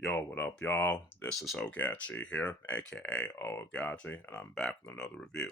Yo, what up, y'all? This is Oaghaji here, aka Oaghaji, and I'm back with another review.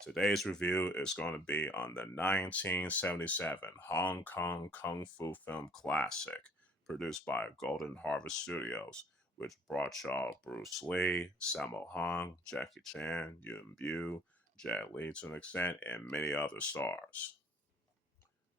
Today's review is going to be on the 1977 Hong Kong Kung Fu film classic, produced by Golden Harvest Studios, which brought y'all Bruce Lee, Sammo Hung, Jackie Chan, Yuen Bu, Jet Li to an extent, and many other stars.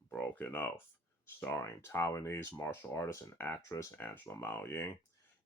Broken Oath, starring Taiwanese martial artist and actress Angela Mao Ying.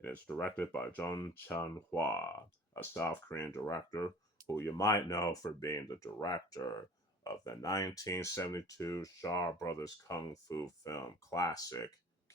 It is directed by Chang-Hwa, a South Korean director who you might know for being the director of the 1972 Shaw Brothers Kung Fu film classic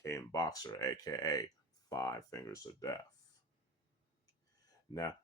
King Boxer, aka Five Fingers of Death.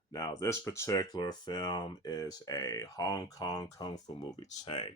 Now, this particular film is a Hong Kong kung fu movie take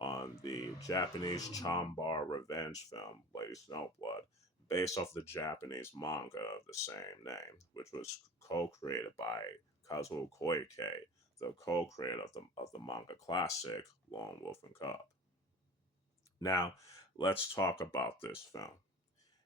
on the Japanese Chambar revenge film Lady Snowblood, based off the Japanese manga of the same name, which was co-created by Kazuo Koike, the co-creator of the manga classic Lone Wolf and Cub. Now, let's talk about this film.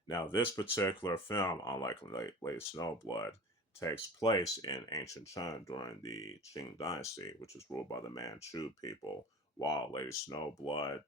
Now, this particular film, unlike Lady Snowblood, takes place in ancient China during the Qing Dynasty, which is ruled by the Manchu people, while Lady Snowblood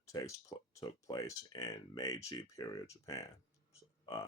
took place in Meiji period Japan.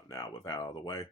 Now, with that out of the way,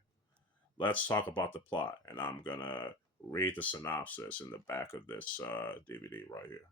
let's talk about the plot, and I'm gonna read the synopsis in the back of this DVD right here.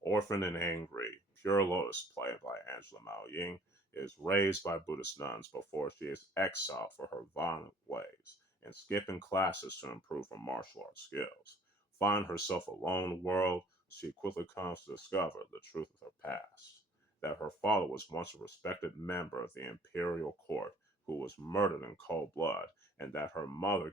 Orphaned and angry, Pure Lotus, played by Angela Mao Ying, is raised by Buddhist nuns before she is exiled for her violent ways and skipping classes to improve her martial arts skills. Finding herself alone in the world, she quickly comes to discover the truth of her past. That her father was once a respected member of the imperial court who was murdered in cold blood, and that her mother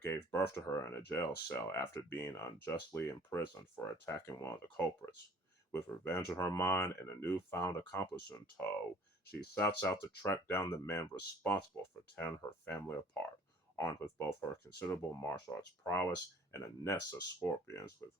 gave birth to her in a jail cell after being unjustly imprisoned for attacking one of the culprits. With revenge on her mind and a newfound accomplice in tow, she sets out to track down the men responsible for tearing her family apart, armed with both her considerable martial arts prowess and a nest of scorpions with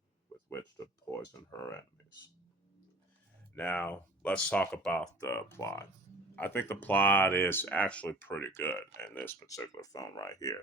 which to poison her enemies. Now, let's talk about the plot. I think the plot is actually pretty good in this particular film right here.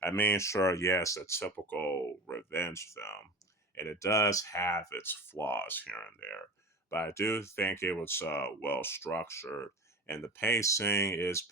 I mean, sure, yes, a typical revenge film, and it does have its flaws here and there, but I do think it was well structured, and the pacing is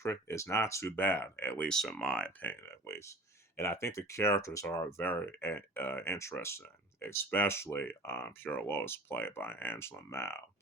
not too bad, at least in my opinion, at least. And I think the characters are very interesting, especially Pure Lotus, played by Angela Mao.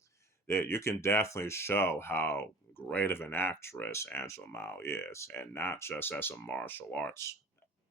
That you can definitely show how great of an actress Angela Mao is, and not just as a martial arts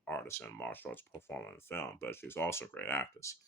artist and martial arts performer in film, but she's also a great actress.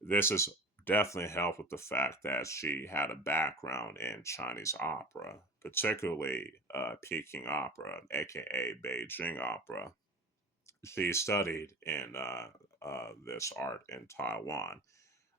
This is definitely helped with the fact that she had a background in Chinese opera, particularly Peking opera, aka Beijing opera. She studied in this art in Taiwan.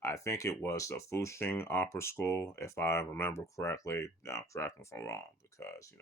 I think it was the Fuxing Opera School, if I remember correctly. Now, correct me if I'm wrong, because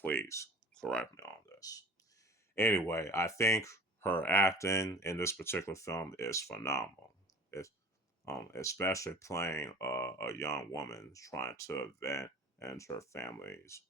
please correct me on this. Anyway, I think her acting in this particular film is phenomenal. It's, especially playing a young woman trying to avenge her family's,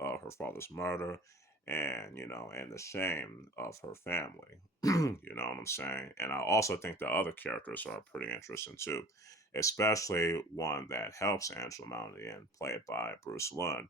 her father's murder, and and the shame of her family. You know what I'm saying? And I also think the other characters are pretty interesting too, especially one that helps Angela Mount in the end, played by Bruce Leung.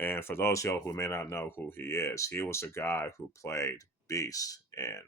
And for those of y'all who may not know who he was the guy who played Beast in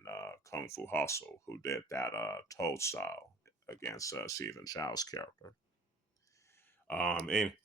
Kung Fu Hustle, who did that Toad style against Stephen Chow's character.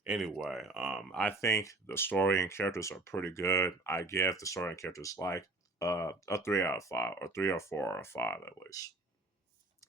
Anyway, I think the story and characters are pretty good. I give the story and characters like a 3 out of 5, or 3 or 4 out of 5 at least.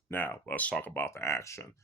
Now, let's talk about the action.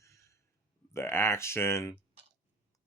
The action,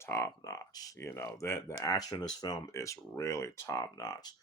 top notch. The action in this film is really top notch,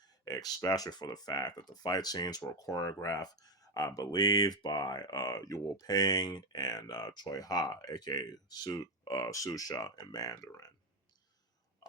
especially for the fact that the fight scenes were choreographed, I believe, by Yu Ping and Choi Ha, aka Susha in Mandarin.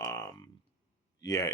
Um, yeah,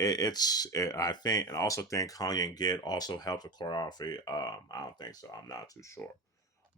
I think, and I also think Hong Yang Git also helped the choreography. I don't think so. I'm not too sure.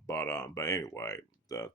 But anyway, the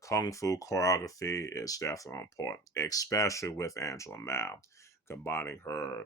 kung fu choreography is definitely important, especially with Angela Mao, combining her,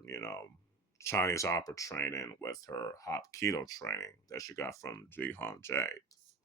Chinese opera training with her Hapkido training that she got from Ji Hong Jae,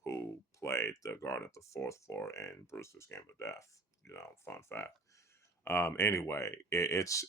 who played the guard at the fourth floor in Brewster's Game of Death. Fun fact. Anyway, it's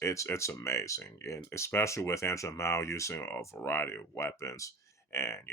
amazing, and especially with Angela Mao using a variety of weapons, and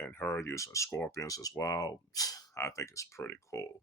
and her using scorpions as well. I think it's pretty cool,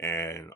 and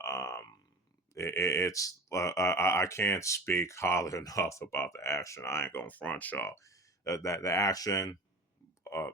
it's I can't speak highly enough about the action. I ain't gonna front y'all. That the action, uh,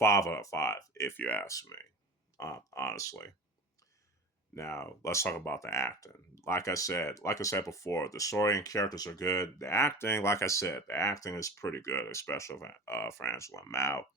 5 out of 5, if you ask me. Honestly. Now let's talk about the acting. Like I said before, the story and characters are good. The acting, like I said, the acting is pretty good, especially for Angela Mao.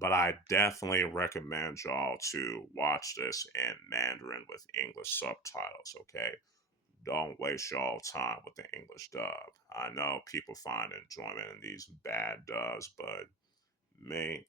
But I definitely recommend y'all to watch this in Mandarin with English subtitles. Okay, don't waste y'all time with the English dub. I know people find enjoyment in these bad dubs, but me,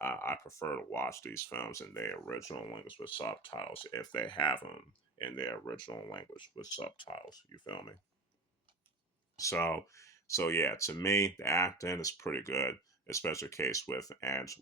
I prefer to watch these films in their original language with subtitles if they have them in their original language with subtitles. You feel me? So, so yeah, to me, the acting is pretty good, especially case with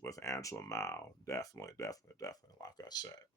with Angela Mao. Definitely, definitely, definitely. Like I said,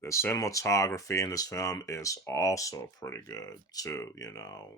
the cinematography in this film is also pretty good too.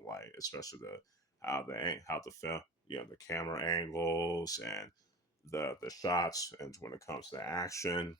Like especially how the film, the camera angles and the shots, and when it comes to action,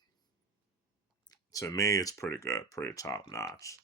to me, it's pretty good, pretty top notch.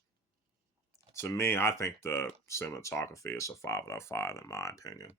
To me, I think the cinematography is a 5 out of 5 in my opinion.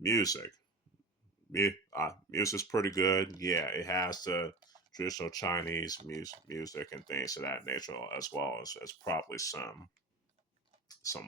Music, music's pretty good. Yeah, it has the traditional Chinese music and things of that nature, as well as probably some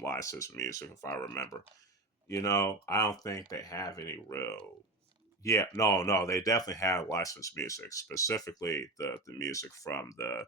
licensed music, if I remember. I don't think they have any real. Yeah, no, no, they definitely have licensed music, specifically the music from the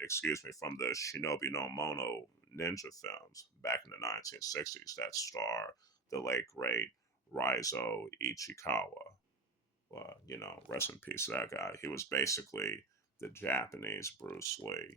excuse me, from the Shinobi no Mono ninja films back in the 1960s that star the late great Raizo Ichikawa. Rest in peace to that guy. He was basically the Japanese Bruce Lee.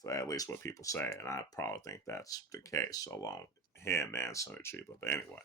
For at least what people say, and I probably think that's the case along him and Sonny Chiba. But anyway,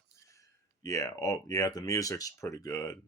yeah, yeah, the music's pretty good.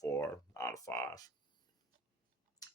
4 out of 5.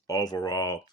Overall,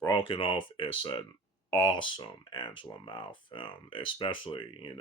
Broken Oath is an awesome Angela Mao film, especially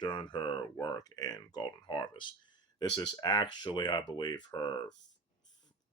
during her work in Golden Harvest. This is actually, I believe, her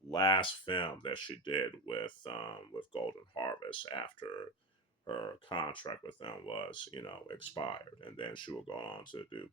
last film that she did with Golden Harvest after her contract with them was expired, and then she will go on to do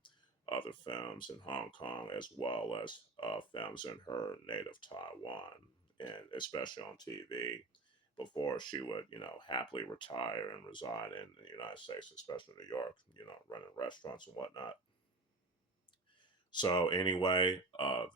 other films in Hong Kong as well as films in her native Taiwan, and especially on TV before she would happily retire and reside in the United States, especially New York, running restaurants and whatnot. So anyway,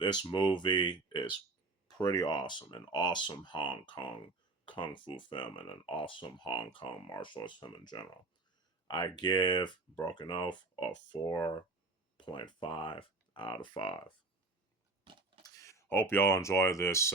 this movie is pretty awesome. An awesome Hong Kong kung fu film and an awesome Hong Kong martial arts film in general. I give Broken Oath a 4.5 out of 5. Hope y'all enjoy this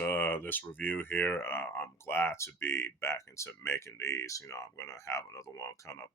review here. I'm glad to be back into making these. I'm gonna have another one coming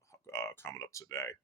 up today.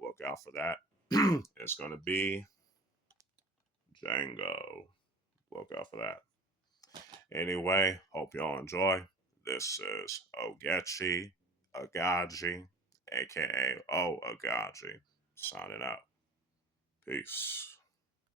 Look out for that. It's gonna be Django. Look out for that. Anyway, hope y'all enjoy. This is Oaghaji, aka Oaghaji, signing out. Peace.